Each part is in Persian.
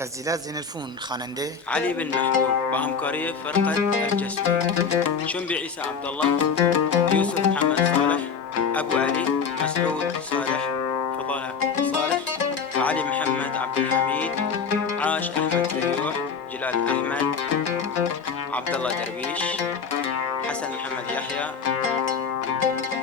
تسجيلات زين الفون خواننده علي بن محبوب با همکاری فرقة الجسمي شنبي عيسى عبد الله يوسف محمد صالح أبو علي مسعود صالح فضالة صالح وعلي محمد عبد الحميد عاش أحمد ريوح جلال أحمد عبد الله درويش حسن محمد يحيى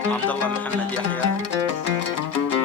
عبد الله محمد يحيى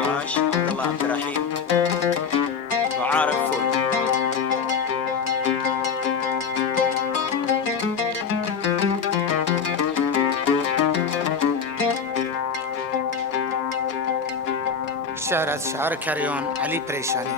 عاش عبد الله عبد الرحيم وعارف فول. شعر از شعر کریان علی پریشانی.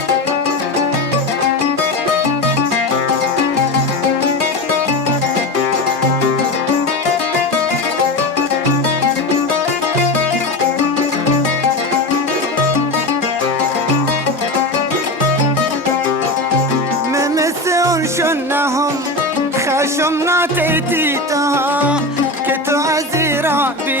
خشمنا تيتيتها كتو عزيرا بي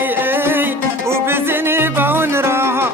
وبزني باون راها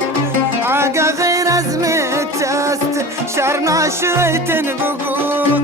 عاقا غير ازمت است شرنا شويتن بقو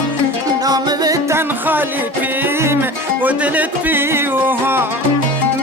نام بيتن خالي بيم ودلت بيوها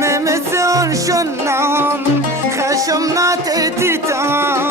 ممسون شنهم خشمنا تيتيتها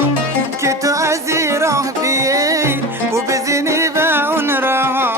كتو عزيرا بي وبزني باون راها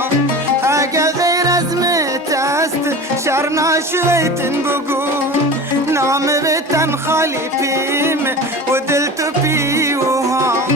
شرنا شويتن بقول نعم بيتن خالي بيم ودلت بيوها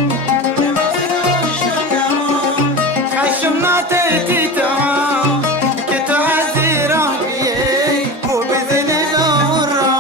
خشمنا تيتيتها كتو عزيرا بيه وبذني دورا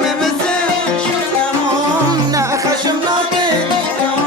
ممسي شنهم خشمنا تيتيتها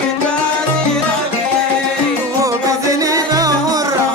كتو عزيرا بيه وبذني دورا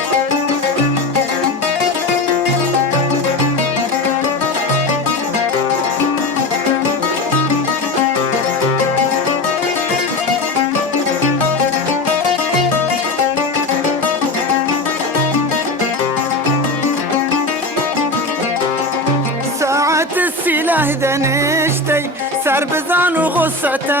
السلاح دنشتي سر بزان وغصته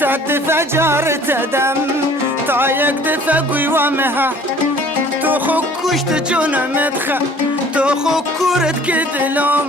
سد فجارته دم طايق دفا قوامها تو خو كشت جونا مدخه تو خو كورت كدلوم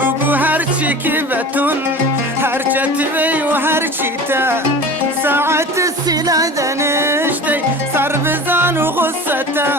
بقو هرچي كيبتون هرچتي بي وهرچي تا ساعة السلاح دنشتي سر بزان وغصته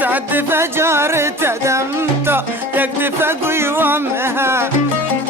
سد فجارته دم طايق دفا قوامها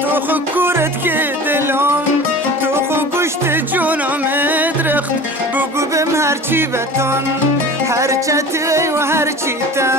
تو خو كورت كدلوم تو خو گوشت جونم ادرخت بگو بم هرچی بتون هرچتی و هرچی تا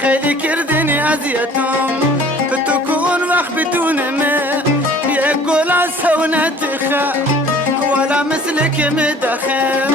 خیلی کردنی اذیتم تكون وقت بدون ما يا قول سونتخا ولا مثلك مدخل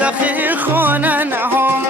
دخي خونا نهم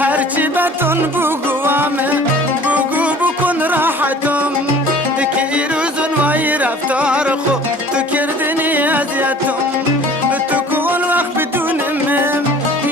هرچی بتون بقوام بقو بكون راحتم كي روزن وای رفتار خو تو کردنی اذیتم تكون وقت بدون ما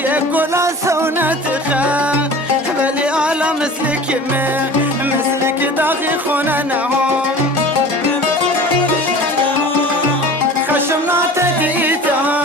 يا قول سونتخا بلي على مثلك ما مثلك داخل خونا نهم خشمنا تديتها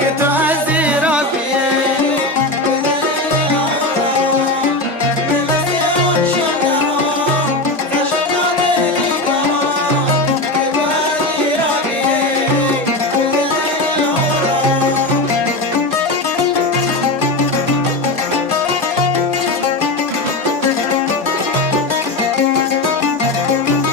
كتو عزيرا بيه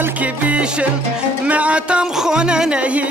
بلکه بیشن معتم خونه نهی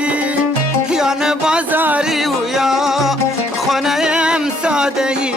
یا نه بازاری و یا خونه ام سادهی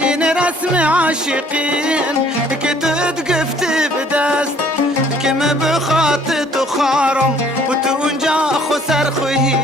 این رسم عاشقین که تو اتگفتی بدست که من بخاطت و خارم و تو اونجا خسر خویی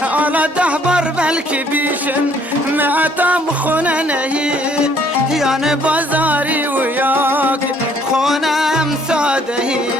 حالا 10 بار بلکه بیشن معتم خونه نهی یا نه بازاری و یا خونه ام سادهی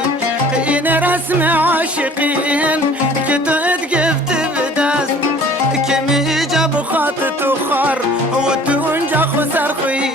این رسم عاشقین که تو اتگفتی بدست که می جب خاطت و خار و تو اونجا خسر خویی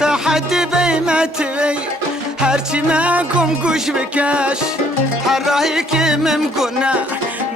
تحدي بي ما تبي هرچی مگم گوش بکش هر راهی که ممکنه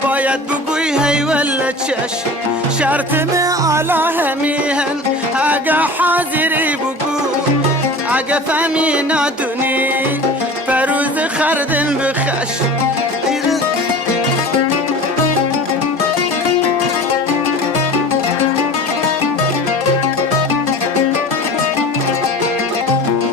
باید بگوی هی ولا چش شرط می علا همیهن اگه حاضری بگو اگه فهمی ندونی فروز خردن بخش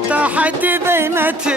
تحدی بیمتی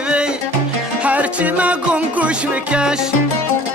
هرچی مگم گوش بکش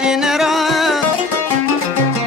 این را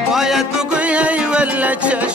باید بگوی ای ولا چش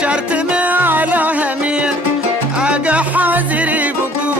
شرط می علا همین اگه حاضری بگو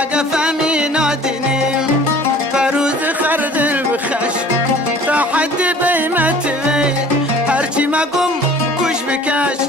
اگه فهمی نادینیم فروز خردل بخش تحدی بیمتی هرچی مگم گوش بکش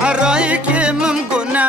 هر راهی که ممکنه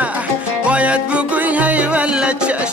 باید بگوی هی ولا چش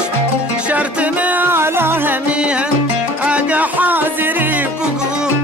شرط می علا همین اگه حاضری بگو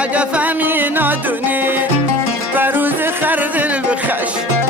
اگه فهمی ندونی فروز خردل بخش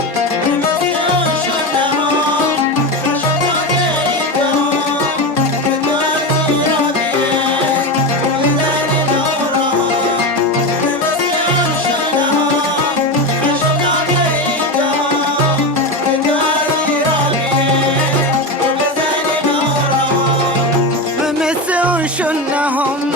شنهم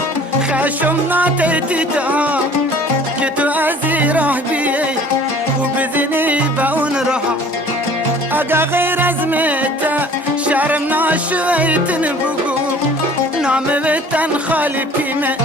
خشم ناتیتی تا که تو ازی راه بیایی و بزنی با اون راه اگه غیر از میتا شرم ناشویتن بگو نام وطن خالی پیمه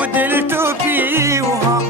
و دل تو پیوها